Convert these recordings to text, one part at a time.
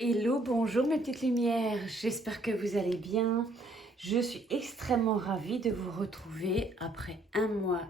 Hello, bonjour mes petites lumières, j'espère que vous allez bien. Je suis extrêmement ravie de vous retrouver après un mois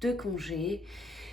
de congé.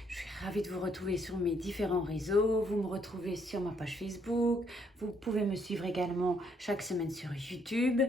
Je suis ravie de vous retrouver sur mes différents réseaux. Vous me retrouvez sur ma page Facebook. Vous pouvez me suivre également chaque semaine sur YouTube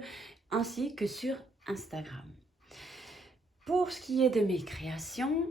ainsi que sur Instagram. Pour ce qui est de mes créations,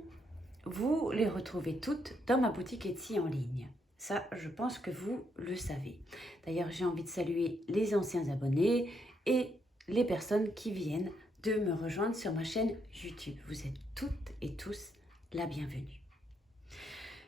vous les retrouvez toutes dans ma boutique Etsy en ligne. Ça, je pense que vous le savez. D'ailleurs, j'ai envie de saluer les anciens abonnés et les personnes qui viennent de me rejoindre sur ma chaîne YouTube. Vous êtes toutes et tous la bienvenue.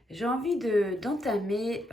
J'ai envie d'entamer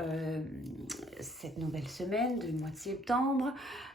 cette nouvelle semaine du mois de septembre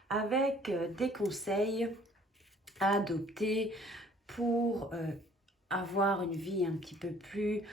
avec des conseils à adopter pour avoir une vie un petit peu plus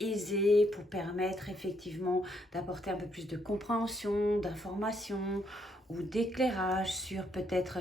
aisée, pour permettre effectivement d'apporter un peu plus de compréhension, d'information ou d'éclairage sur peut-être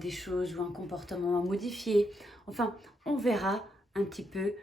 des choses ou un comportement à modifier. Enfin, on verra un petit peu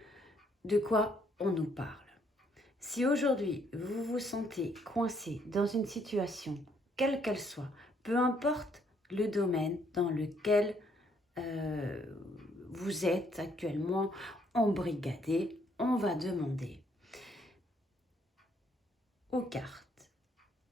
de quoi on nous parle. Si aujourd'hui vous vous sentez coincé dans une situation, quelle qu'elle soit, peu importe le domaine dans lequel euh, vous êtes actuellement embrigadé, on va demander aux cartes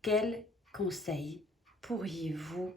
quels conseils pourriez-vous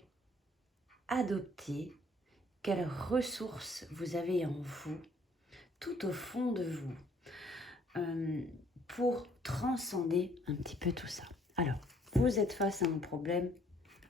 adopter, quelles ressources vous avez en vous, tout au fond de vous, pour transcender un petit peu tout ça. Alors, vous êtes face à un problème,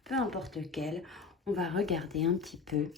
peu importe lequel, on va regarder un petit peu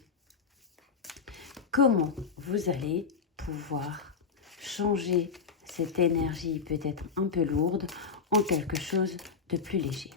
comment vous allez pouvoir changer cette énergie peut-être un peu lourde en quelque chose de plus léger.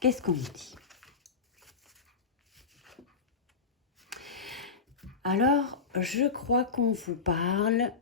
Qu'est-ce qu'on nous dit? Alors, je crois qu'on vous parle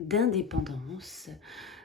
d'indépendance,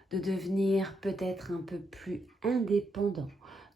de devenir peut-être un peu plus indépendant,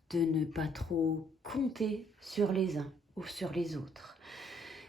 de ne pas trop compter sur les uns ou sur les autres,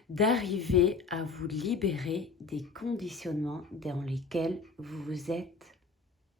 d'arriver à vous libérer des conditionnements dans lesquels vous vous êtes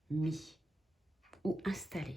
mis ou installé.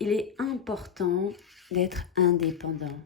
Il est important d'être indépendant.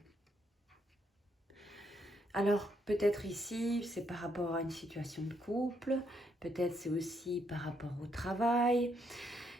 Alors peut-être ici c'est par rapport à une situation de couple, peut-être c'est aussi par rapport au travail.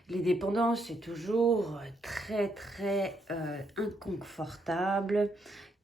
Les dépendances c'est toujours très inconfortable,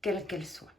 quelle qu'elle soit.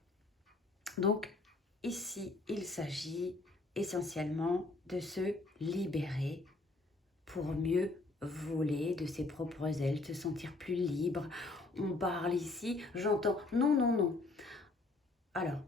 Donc ici il s'agit essentiellement de se libérer pour mieux voler de ses propres ailes, se sentir plus libre. On parle ici, j'entends non, non, non. Alors,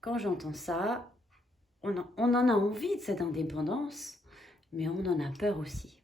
quand j'entends ça, on en a envie de cette indépendance, mais on en a peur aussi.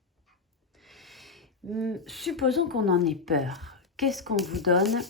Supposons qu'on en ait peur. Qu'est-ce qu'on vous donne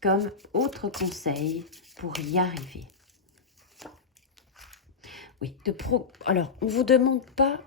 comme autre conseil pour y arriver? Oui, alors on vous demande pas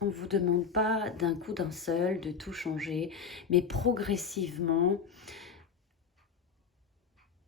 d'un coup d'un seul de tout changer, mais progressivement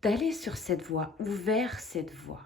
d'aller sur cette voie ou vers cette voie.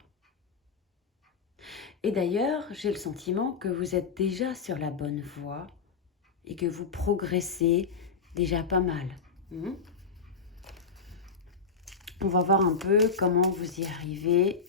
Et d'ailleurs, j'ai le sentiment que vous êtes déjà sur la bonne voie et que vous progressez déjà pas mal. On va voir un peu comment vous y arrivez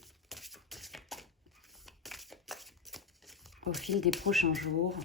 au fil des prochains jours.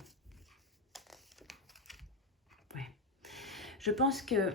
Ouais. Je pense que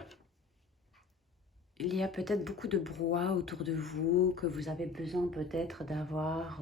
il y a peut-être beaucoup de brouhaha autour de vous, que vous avez besoin peut-être d'avoir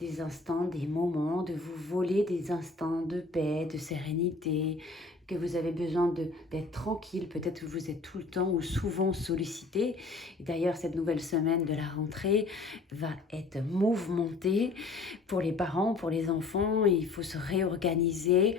des instants, des moments, de vous voler des instants de paix, de sérénité, que vous avez besoin d'être tranquille, peut-être que vous êtes tout le temps ou souvent sollicité. D'ailleurs, cette nouvelle semaine de la rentrée va être mouvementée pour les parents, pour les enfants, il faut se réorganiser.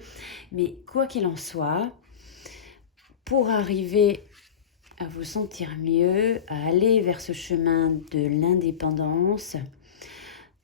Mais quoi qu'il en soit, pour arriver à vous sentir mieux, à aller vers ce chemin de l'indépendance,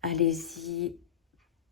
allez-y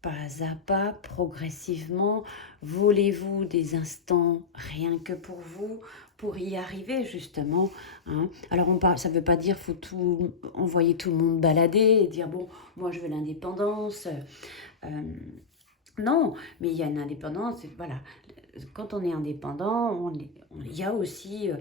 pas à pas, progressivement, volez-vous des instants rien que pour vous, pour y arriver justement. Alors ça ne veut pas dire qu'il faut envoyer tout le monde balader et dire bon, moi je veux l'indépendance. Non, mais il y a une indépendance, voilà. Quand on est indépendant, il y a aussi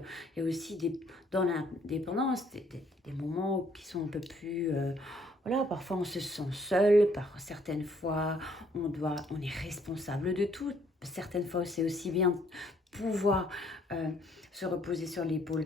dans l'indépendance des moments qui sont un peu plus... voilà, parfois on se sent seul, certaines fois on est responsable de tout. Certaines fois c'est aussi bien pouvoir euh, se reposer sur l'épaule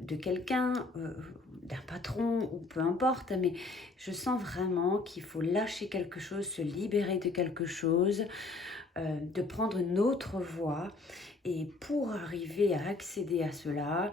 de quelqu'un, d'un patron ou peu importe, mais je sens vraiment qu'il faut lâcher quelque chose, se libérer de quelque chose, de prendre une autre voie. Et pour arriver à accéder à cela,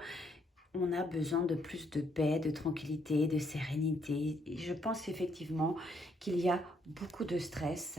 on a besoin de plus de paix, de tranquillité, de sérénité. Et je pense effectivement qu'il y a beaucoup de stress.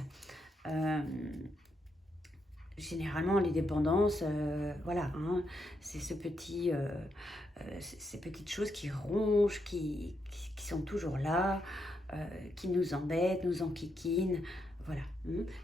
Euh, Généralement, les dépendances, voilà, hein, c'est ces petites choses qui rongent, qui sont toujours là, qui nous embêtent, nous enquiquinent, voilà.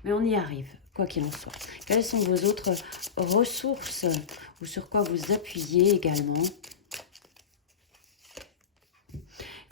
Mais on y arrive, quoi qu'il en soit. Quelles sont vos autres ressources ou sur quoi vous appuyez également?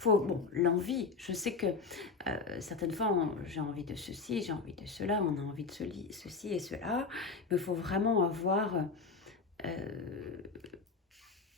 Bon, l'envie, je sais que certaines fois, j'ai envie de ceci, j'ai envie de cela, on a envie de ceci et cela, mais il faut vraiment avoir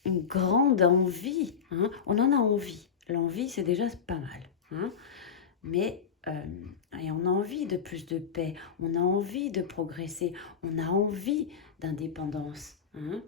une grande envie. Hein. On en a envie. L'envie, c'est déjà pas mal. Hein. Mais et on a envie de plus de paix, on a envie de progresser, on a envie d'indépendance. Hein.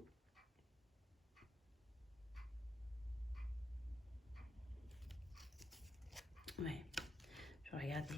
Ouais, je vais regarder.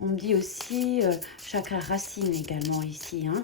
On me dit aussi chakra racine également ici. Hein.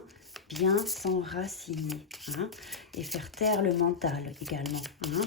Bien s'enraciner. Hein. Et faire taire le mental également. Hein.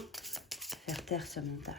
Faire taire ce mental.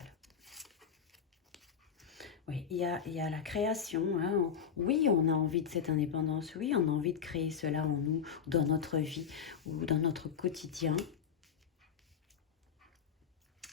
Oui, il y a la création. Hein. Oui, on a envie de cette indépendance. Oui, on a envie de créer cela en nous, dans notre vie ou dans notre quotidien.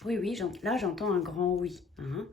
Oui, oui, là j'entends un grand oui. Hein.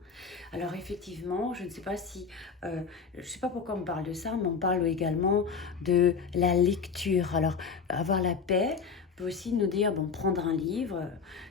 Alors effectivement, je ne sais pas si, je ne sais pas pourquoi on parle de ça, mais on parle également de la lecture. Alors avoir la paix peut aussi nous dire, bon, prendre un livre,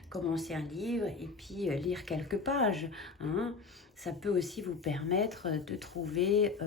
commencer un livre et puis lire quelques pages. Hein. Ça peut aussi vous permettre de trouver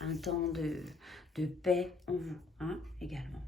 un temps de paix en vous, hein, également.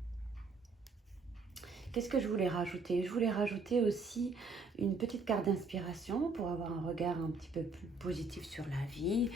Qu'est-ce que je voulais rajouter? Je voulais rajouter aussi une petite carte d'inspiration pour avoir un regard un petit peu plus positif sur la vie.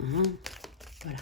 Hein, voilà.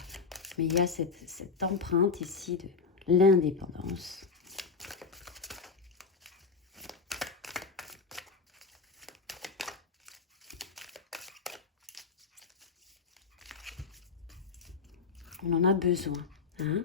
Mais il y a cette empreinte ici de l'indépendance. On en a besoin. Hein.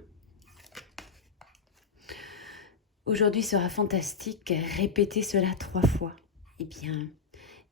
Aujourd'hui sera fantastique. Répétez cela 3 fois. Eh bien,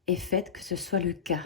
et faites que ce soit le cas.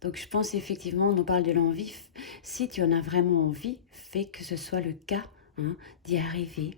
Donc je pense effectivement, on nous parle de l'envie. Si tu en as vraiment envie, fais que ce soit le cas, hein, d'y arriver,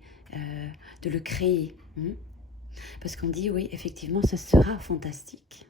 de le créer. Hein. Parce qu'on dit, oui, effectivement, ce sera fantastique.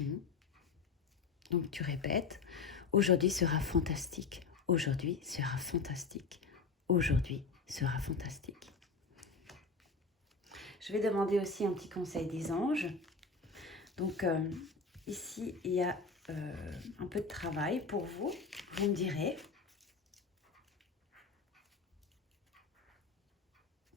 Hein. Donc tu répètes, aujourd'hui sera fantastique. Aujourd'hui sera fantastique. Aujourd'hui sera fantastique. Je vais demander aussi un petit conseil des anges. Donc ici, il y a un peu de travail pour vous. Vous me direz.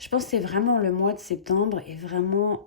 Je pense que c'est vraiment le mois de septembre et vraiment,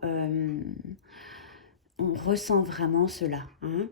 on ressent vraiment cela. Hein.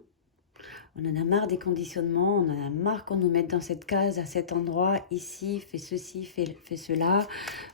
On en a marre des conditionnements, on en a marre qu'on nous mette dans cette case, à cet endroit, ici, fais ceci, fais cela.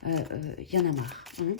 Il y en a marre. Hein.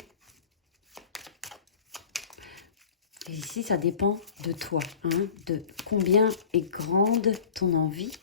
Et ici, ça dépend de toi, hein, de combien est grande ton envie.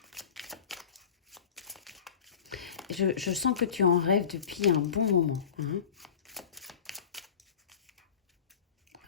Je sens que tu en rêves depuis un bon moment. Hein.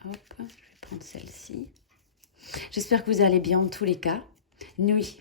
Hop, je vais prendre celle-ci. J'espère que vous allez bien en tous les cas. Nuit.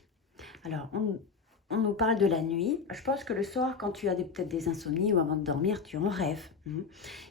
Alors, on nous parle de la nuit. Je pense que le soir, quand tu as peut-être des insomnies ou avant de dormir, tu en rêves. Hein.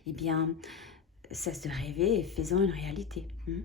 Eh bien, ça se rêver et faisant une réalité. Hein.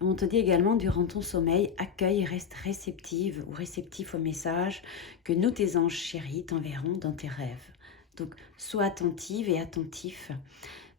On te dit également, durant ton sommeil, accueille et reste réceptive ou réceptif aux messages que nous, tes anges chéris, t'enverront dans tes rêves. Donc, sois attentive et attentif.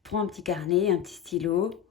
Prends un petit carnet, un petit stylo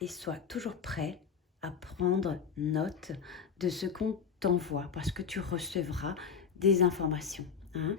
et sois toujours prêt à prendre note de ce qu'on t'envoie parce que tu recevras des informations. Hein.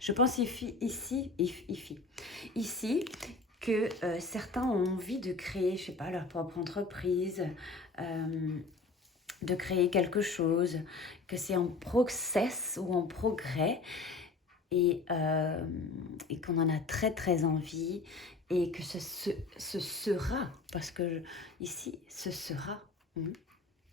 Je pense ici que certains ont envie de créer, je sais pas, leur propre entreprise, de créer quelque chose, que c'est en process ou en progrès et qu'on en a très très envie et que ce sera, parce que ici, ce sera.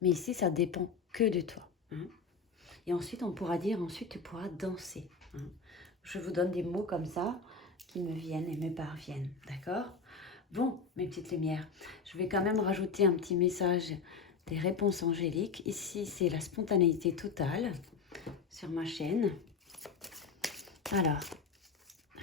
Mais ici, ça dépend que de toi. Et ensuite, on pourra dire, ensuite, tu pourras danser. Je vous donne des mots comme ça qui me viennent et me parviennent. D'accord? Bon, mes petites lumières, je vais quand même rajouter un petit message des réponses angéliques. Ici, c'est la spontanéité totale sur ma chaîne. Alors,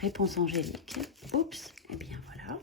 réponse angélique. Oups, eh bien voilà.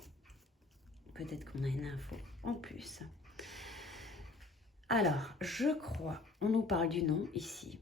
Peut-être qu'on a une info en plus. Alors, je crois, on nous parle du non ici.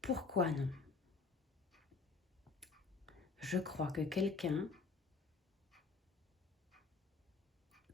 Pourquoi non? Je crois que quelqu'un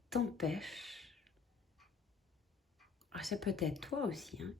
t'empêche, ça peut être toi aussi, hein,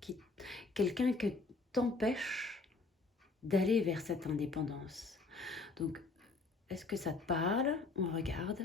quelqu'un que t'empêche d'aller vers cette indépendance. Donc, est-ce que ça te parle? On regarde.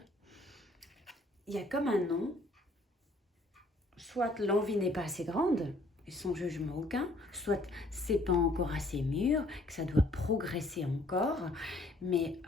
Il y a comme un non. Soit l'envie n'est pas assez grande, et sans jugement aucun, soit c'est pas encore assez mûr, que ça doit progresser encore, mais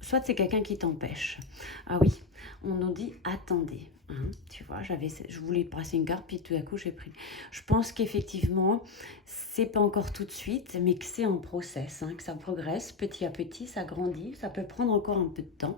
soit c'est quelqu'un qui t'empêche. Ah oui, on nous dit attendez. Hein, tu vois, je voulais passer une carte, puis tout à coup j'ai pris. Je pense qu'effectivement, c'est pas encore tout de suite, mais que c'est en process, hein, que ça progresse petit à petit, ça grandit, ça peut prendre encore un peu de temps.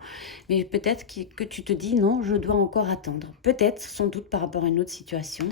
Mais peut-être que tu te dis non, je dois encore attendre. Peut-être, sans doute par rapport à une autre situation.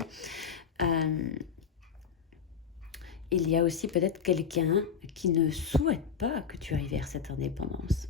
Il y a aussi peut-être quelqu'un qui ne souhaite pas que tu ailles vers cette indépendance.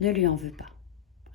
Ne lui en veux pas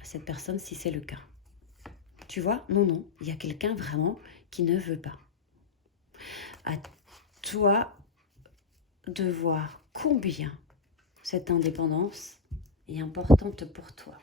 à cette personne si c'est le cas. Tu vois, non, il y a quelqu'un vraiment qui ne veut pas. À toi de voir combien cette indépendance est importante pour toi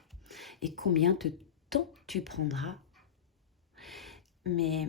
et combien de temps tu prendras. Mais,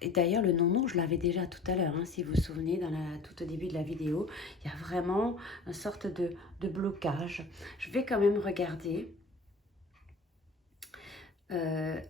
et d'ailleurs, le non, je l'avais déjà tout à l'heure, hein, si vous vous souvenez, tout au début de la vidéo, il y a vraiment une sorte de blocage. Je vais quand même regarder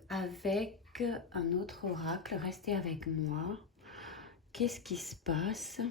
avec un autre oracle. Restez avec moi. Qu'est-ce qui se passe?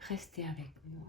Restez avec moi.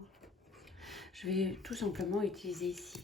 Je vais tout simplement utiliser ici.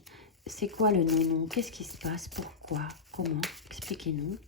C'est quoi le non? Qu'est-ce qui se passe? Pourquoi? Comment? Expliquez-nous.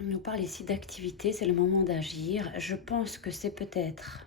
On nous parle ici d'activité, c'est le moment d'agir. Je pense que c'est peut-être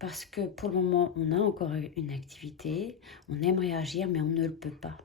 parce que pour le moment, on a encore une activité, on aimerait agir, mais on ne le peut pas.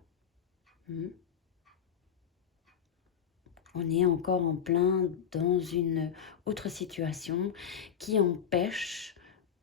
On est encore en plein dans une autre situation qui empêche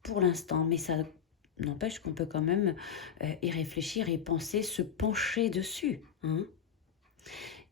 pour l'instant, mais ça n'empêche qu'on peut quand même y réfléchir et penser, se pencher dessus. Hein.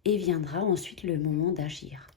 Et viendra ensuite le moment d'agir.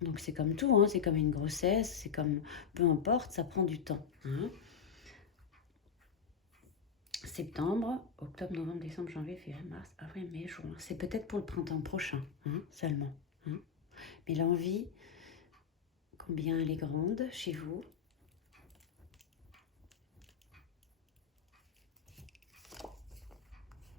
Donc c'est comme tout, hein, c'est comme une grossesse, c'est comme, peu importe, ça prend du temps. Hein. Septembre, octobre, novembre, décembre, janvier, février, mars, avril, mai, juin. C'est peut-être pour le printemps prochain, hein, seulement. Hein. Mais l'envie, combien elle est grande chez vous?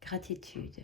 Gratitude.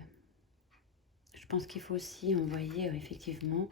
Je pense qu'il faut aussi envoyer effectivement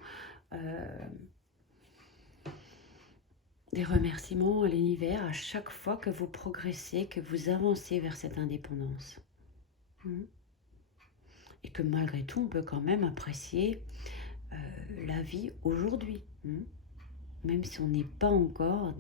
des remerciements à l'univers à chaque fois que vous progressez, que vous avancez vers cette indépendance. Et que malgré tout, on peut quand même apprécier la vie aujourd'hui. Même si on n'est pas encore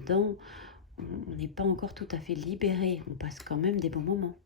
on n'est pas encore tout à fait libéré, on passe quand même des bons moments.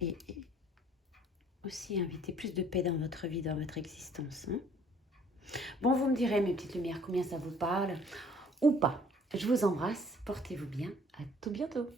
Et aussi inviter plus de paix dans votre vie, dans votre existence. Bon, vous me direz, mes petites lumières, combien ça vous parle ou pas. Je vous embrasse, portez-vous bien, à tout bientôt.